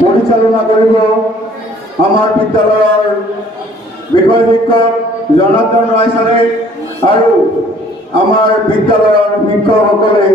পৰিচালনা কৰিব আমাৰ বিদ্যালয়ৰ বিষয় শিক্ষক জনাৰ্দন ৰায় ছাৰে আৰু আমাৰ বিদ্যালয়ৰ শিক্ষকসকলে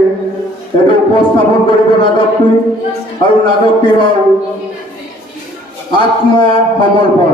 এইটো উপস্থাপন কৰিব নাটকটি আৰু নাটকটি হ'ল আত্মসমৰ্পণ।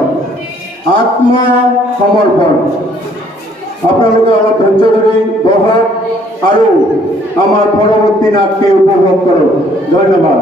আত্মসমৰ্পণ। আপোনালোকে অলপ ধৈৰ্য ধৰি বহক আৰু আমাৰ পৰৱৰ্তী নাটকে উপভোগ কৰক। ধন্যবাদ।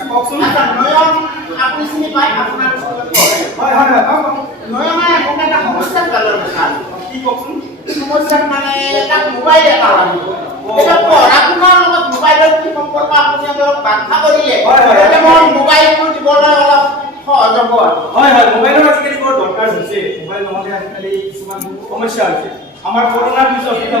এটা পঢ়া-শুনাৰ লগত মোবাইলৰ কি সম্পৰ্ক আপুনি অলপ ব্যাখ্যা কৰিলে তেতিয়া মই মোবাইলটো দিবলৈ অলপ সহজ হ'ব। হয় হয়, মোবাইলৰ আজিকালি বৰ দৰকাৰ হৈছে। মোবাইল নহ'লে আজিকালি কিছুমান সমস্যা হৈছে। আমাৰ কৰোণাৰ পিছত যেতিয়া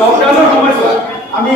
লকডাউনৰ সময়ছোৱাত আমি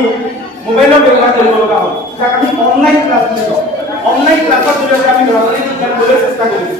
মোবাইলৰ ব্যৱহাৰ কৰিব লগা হ'ল। যাক আমি অনলাইন ক্লাছ বুলি কওঁ। অনলাইন ক্লাছৰ জৰিয়তে আমি ল'ৰা-ছোৱালীক শিক্ষা দিবলৈ চেষ্টা কৰিছোঁ।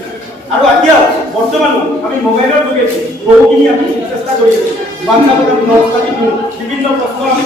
আৰু এতিয়াও বৰ্তমানো আমি মোবাইলৰ যোগেদি বহুখিনি আমি চেষ্টা কৰি আছোঁ। হোৱাটছআপত আমি নোটছ পাতি দিওঁ, বিভিন্ন প্ৰশ্ন আমি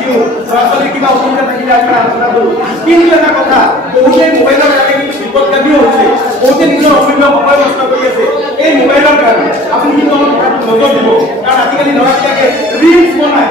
দিওঁ, ল'ৰা-ছোৱালীৰ কিবা অসুবিধা থাকিলে আমি আলোচনা কৰোঁ। কিন্তু এটা কথা, বহুতে মোবাইলৰ কাৰণে কিন্তু বিপদগামীও হৈছে। বহুতে নিজৰ অমূল্য সময় নষ্ট কৰি আছে এই মোবাইলৰ কাৰণে। আপুনি কিন্তু অলপ নজৰ দিব, কাৰণ আজিকালি ল'ৰা-ছোৱালীয়ে ৰিলছ বনায়,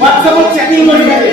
হোৱাটছআপত চেটিং কৰি থাকে,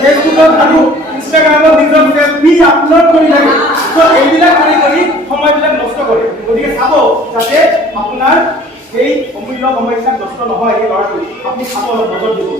ফেচবুকত আৰু ইনষ্টাগ্ৰামত নিজৰ চেলফি আপলোড কৰি থাকে। তো এইবিলাক কৰি সময়বিলাক নষ্ট কৰে। গতিকে চাব যাতে আপোনাৰ এই অমূল্য সময়বিলাক নষ্ট নহয়। এই ল'ৰাটো আপুনি চাব, অলপ নজৰ দিব।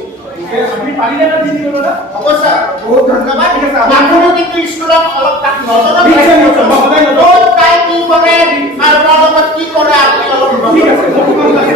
আপুনি পাৰিলে না দি দিব দাদা? হ'ব ছাৰ, বহুত ধন্যবাদ। ঠিক আছে, আপুনিও কিন্তু স্কুলত অলপ তাক নজৰ ঠিক আছে, নিশ্চয়, মই সদায় নজৰ দিম। ক'ত তাই কি কৰে আৰু তাৰ লগত কি কৰে আপুনি অলপ ঠিক আছে, মই তোমাক লাগে।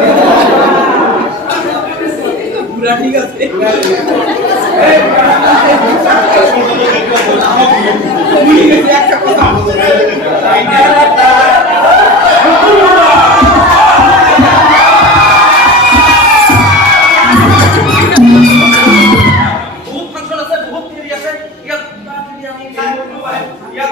ঠিক আছে।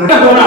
একটা কথা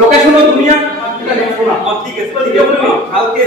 লোকেশনও দুনিয়া এটা নেক্সট না। ঠিক আছে, ভিডিও করবি কালকে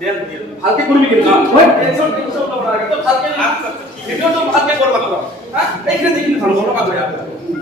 দেন কালকে করবি কিন্তু না হয় টেনশন লব না, তো কালকে আচ্ছা ভিডিও তো কালকে করবা তো। হ্যাঁ এইখানে দেখি ভালো ভালো কাজ হয়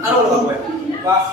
আর ভালো কাজ হয় বাস।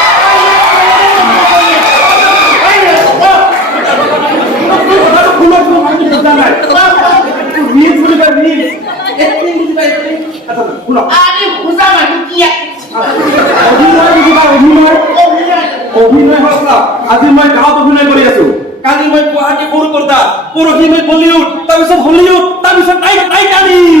আজি মই গাঁৱত অভিনয় কৰি আছো, কালি মই গুৱাহাটী সৰু পৰ্দা, পৰহি মই বলিউড, তাৰপিছত হলিউড, তাৰপিছত টাইটানিক।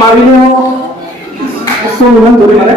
মাৰিলো ধৰি মানে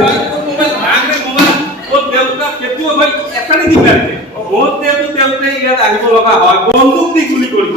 আহিব লগা হয়, বন্দুক দি গুলি কৰিব।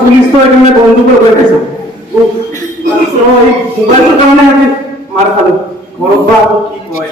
পুলিচ তো এখানে বন্দুকৰ গৈ পাইছো। মোবাইলৰ কাৰণে আজি মাৰ খালো। ঘৰত বা কি কয়,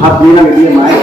ভাত দিয়ে না নিদিয়ে মায়ে।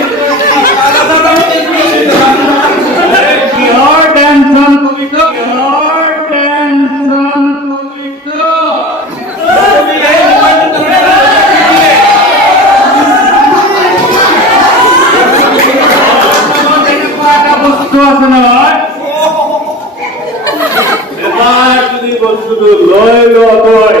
লৈ লয়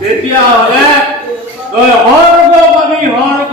তেতিয়াহ'লে তই সৰ্ব পাবি সৰ্ব।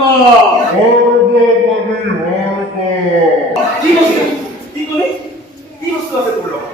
কি বস্তু আছে তোৰ লগত?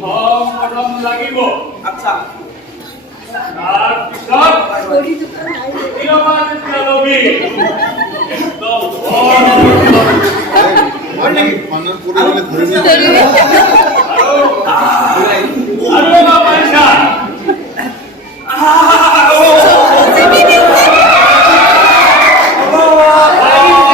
প্ৰথম লাগিব আচ্ছা তাৰপিছত লবি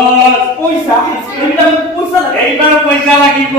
আৰু পইচা এইবাৰ পইচা লাগিব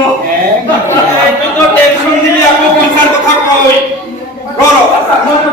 টেনশন দিলে আকৌ পইচাৰ কথা কয়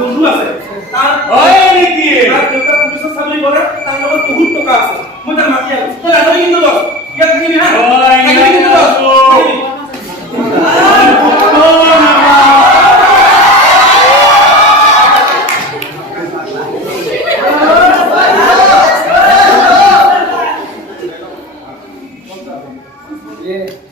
বন্ধু আছে তাৰ হয় নেকি তাৰ দেউতা পুলিচত চাকৰি কৰে তাৰ লগত বহুত টকা আছে মই তাৰ মাতি আছো তই ৰাজনী কিন্তু লছ ইয়াত থাকিবি হা কিন্তু লছ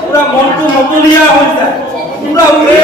পুৰা মনটো মতলিয়া হৈ যায় পুৰা উড়ে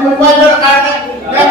মোবাইলৰ কাৰণে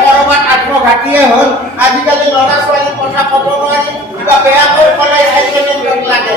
কৰবাত আত্মঘাতীয়ে হ'ল আজিকালি ল'ৰা ছোৱালীৰ কথা ক'ব নোৱাৰি কিবা বেয়া কৰি ক'লে চাইকেল লাগে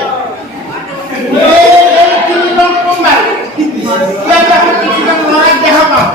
ল'ৰাই দেখা পাওঁ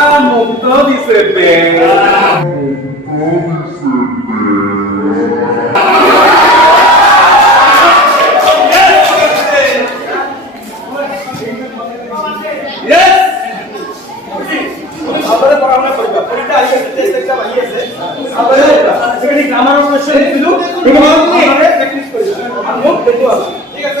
সমস্যা দিছিলো এইখিনি আমাৰে প্ৰেক্টিছ কৰিবা আৰু মোক দেখুৱাবা ঠিক আছে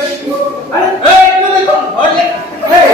আৰে এই কি দেখো হলে এই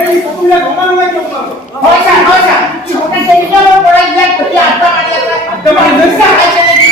এই popular ঘমান নাই কি তোমার হয় স্যার কি হোটেল টেলিগ্রামের পড়া গিয়া কই আড্ডা মারি আছে আড্ডা মারি আছে আছে নাকি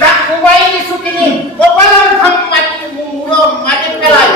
যা মোবাইল সুকিনি কপালের খাম মাটি মুড়ো মাটি ফেলাই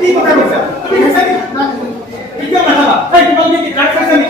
কি কথা বলছ তুমি হেসে কি কি কথা এই তোমাকে কি ডাক্তার আছে নাকি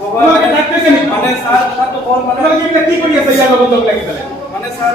তোমাকে ডাক্তার আছে নাকি মানে স্যার তো বল মানে কি কৰি আছে ইয়াৰ লগত লগ লাগি পেলাই মানে স্যাৰ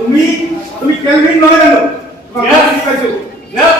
আমি তুমি কেলভিন নহয় জানো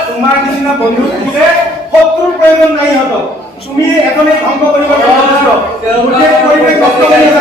তোমাৰ নিচিনা বন্ধু থাকিলে শত্ৰুৰ প্ৰয়োজন নাই ইহঁতক তুমি এজনে ধ্বংস কৰিব পাৰিবা গোটেই পৰিৱেশ নষ্ট কৰি আছা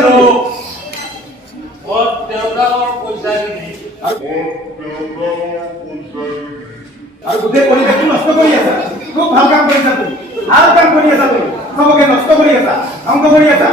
আৰু গোটেই পৰিৱেশটো নষ্ট কৰি আছা খুব ভাল কাম কৰিছা তুমি ভাল কাম কৰি আছা তুমি সবকে নষ্ট কৰি আছা ধ্বংস কৰি আছা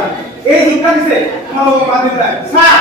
এই শিক্ষা দিছে তোমালোকক মা দেউতাই স্যার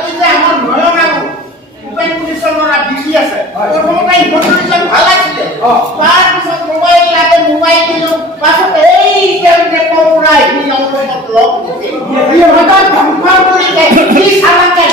এই যে আমার নয়ন আবু মোবাইল পুলিশের লড়া বিক্রি আছে প্রথমতে ইনফরমেশন ভালো আছিল তার পিছত মোবাইল লাগে মোবাইল দিল পাছত এই যে কোমরা এই অন্তত লক দিতে এই হঠাৎ ধ্বংস করে দেয় কি সালাকে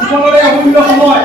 জীবনের অমূল্য সময়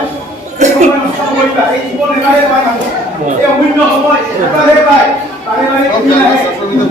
এই সময় নষ্ট কৰিবা এই জীবন এবাৰে পাই মানুহ এই অমূল্য সময় এবাৰে পাই বাৰে বাৰে কি নাহে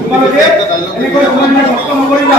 তোমালোকে এনেকৈ সময় নষ্ট নকৰিবা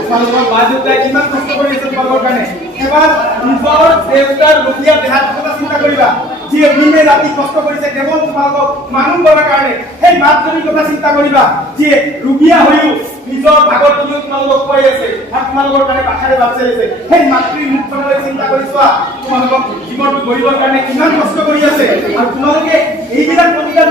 তোমালোকৰ মা দেউতাই কিমান কষ্ট কৰি আছে তোমালোকৰ কাৰণে এবাৰ নিজৰ দেউতাৰ দুখীয়া দেহাত কথা চিন্তা কৰিবা যিয়ে দিনে ৰাতি কষ্ট কৰিছে কেৱল তোমালোকক মানুহ কৰাৰ কাৰণে সেই মাতজনীৰ কথা চিন্তা কৰিবা যিয়ে ৰোগীয়া হৈও নিজৰ ভাগৰ তুলিও তোমালোকক কৈ আছে আৰু তোমালোকৰ কাৰণে বাখাৰে বাট চালিছে সেই মাতৃৰ মুখখনলৈ চিন্তা কৰি চোৱা তোমালোকক জীৱনটো গঢ়িবৰ কাৰণে কিমান কষ্ট কৰি আছে আৰু তোমালোকে এইবিলাক প্ৰতিবাদ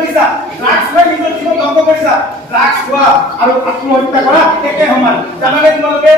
দিছা ড্ৰাগছ খাই নিজৰ জীৱন ধ্বংস কৰিছা ড্ৰাগছ খোৱা আৰু আত্মহত্যা কৰা একে সমান জানানে তোমালোকে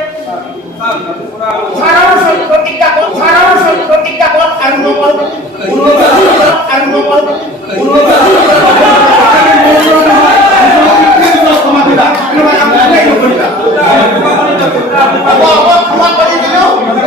প্রতিজ্ঞা কর আরম্ভ কর ক্ষমা করে দিল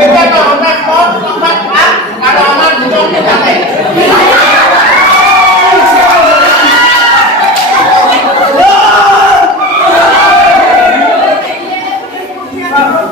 এটা তো আমরা সব সংবাদ ভাগ আর আমার দুজনকে জানাই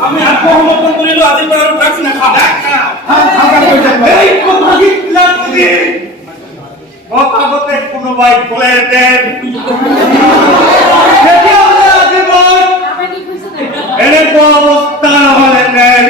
আমি আত্মসমৰ্পণ কৰিলো আজিৰ পৰা আৰু ড্ৰাগছ নাখাওঁ এই কথা কি প্লান কৰি আগতে কোনোবাই ক'লেহেঁতেন এনেকুৱা অৱস্থা নহ'লেহেঁতেন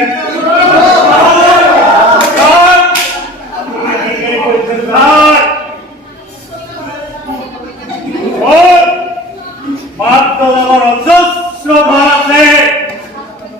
মাত্ৰ আমাৰ অজস্ৰ ভাৰ আছে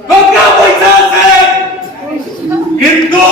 টকা পইচা আছে কিন্তু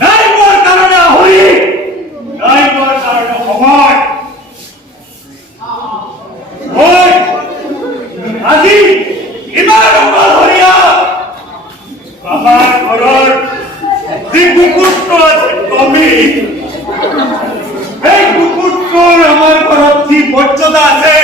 নাই মোৰ কাৰণে আহৰি নাই মোৰ কাৰণে সময় আজি ইমান অকলশৰীয়া আমাৰ ঘৰৰ যি কুকুৰটো আছে কমি এই কুকুৰটোৰ আমাৰ ঘৰত যি মৰ্যাদা আছে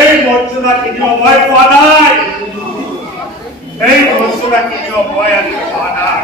এই মৰ্যাদা কেতিয়াও মই পোৱা নাই এই মৰ্যাদা কেতিয়াও মই আজি পোৱা নাই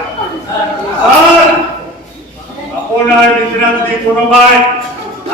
আপোনাৰ নিচিনা যদি কোনোবাই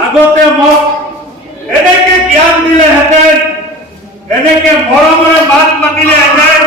আগতে মোক এনেকে জ্ঞান দিলেহেঁতেন এনেকে মৰমৰে মাত মাতিলেহেঁতেন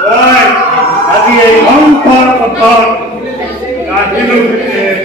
মই আজি এই ধ্বংসৰ পথত নাহিলোহেঁতেন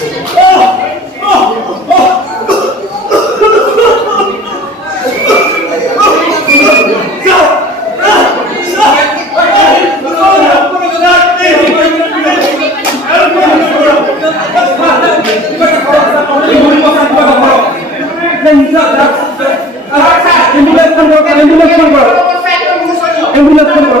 এম্বুলেন্স ফোন কৰ।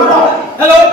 হেল্ল'